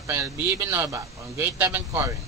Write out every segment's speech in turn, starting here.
Rafael B. Binova from grade 7 Corinth,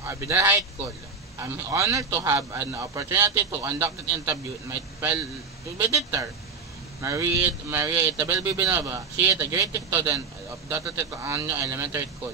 Arbidal High School. I'm honored to have an opportunity to conduct an interview with my editor, Maria Isabel B. Binova. She is a grade 6 student of Dr. Tito Anyo Elementary School.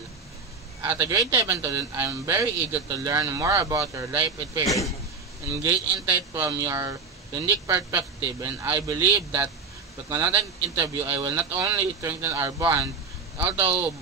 As a grade 7 student, I am very eager to learn more about your life experience and gain insight from your unique perspective, and I believe that with another interview, I will not only strengthen our bond, but also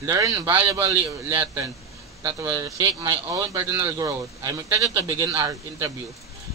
learn valuable lessons that will shape my own personal growth. I'm excited to begin our interview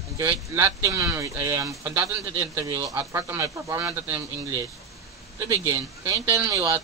and create lasting memories. I am conducting this interview as part of my performance in English. To begin, can you tell me what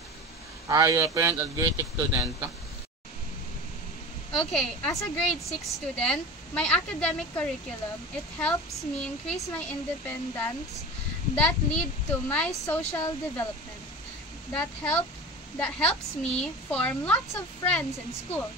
are your parents as grade 6 student? Okay, as a grade 6 student, my academic curriculum, it helps me increase my independence that lead to my social development. That helps me form lots of friends in school.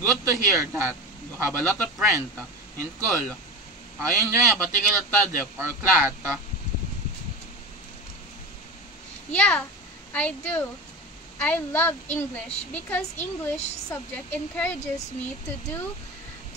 Good to hear that you have a lot of friends in school. Are you enjoying a particular subject or class? Yeah, I do. I love English because English subject encourages me to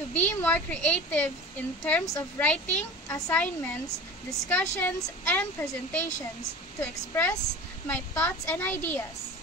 be more creative in terms of writing, assignments, discussions, and presentations to express my thoughts and ideas.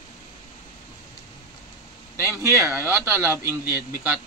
Same here. I also love English because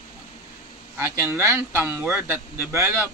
I can learn some words that develop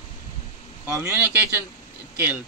communication skills.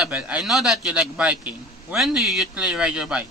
Isabel, I know that you like biking. When do you usually ride your bike?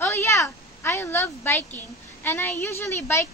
Oh yeah, I love biking, and I usually bike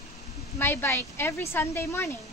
my bike every Sunday morning.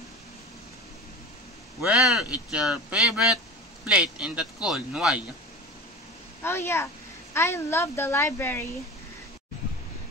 Where is your favorite place in the school and why? Oh yeah, I love the library.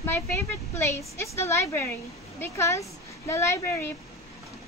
My favorite place is the library because the library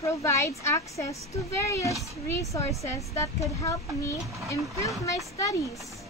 provides access to various resources that could help me improve my studies.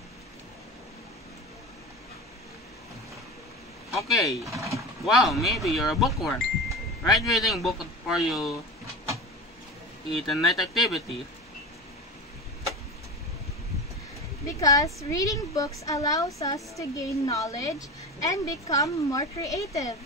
Okay, wow, maybe you're a bookworm. Right, reading book for you is a night activity. Because reading books allows us to gain knowledge and become more creative.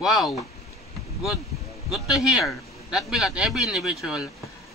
Wow, good to hear. That because every individual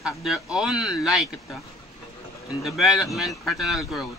have their own like and development personal growth.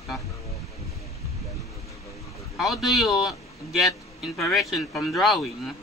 How do you get inspiration from drawing?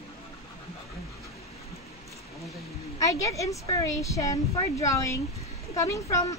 I get inspiration for drawing coming from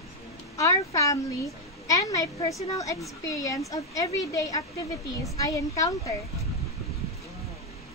our family and my personal experience of everyday activities I encounter.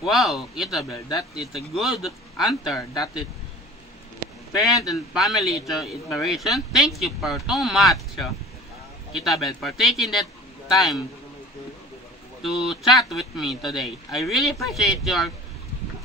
Wow, Isabel, that is a good answer. That is parent and family inspiration. Thank you for so much, Isabel, for taking that time to chat with me today. I really appreciate your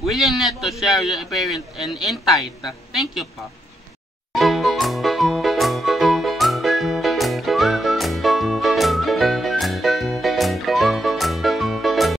willingness to share your experience and insight. Thank you, pa.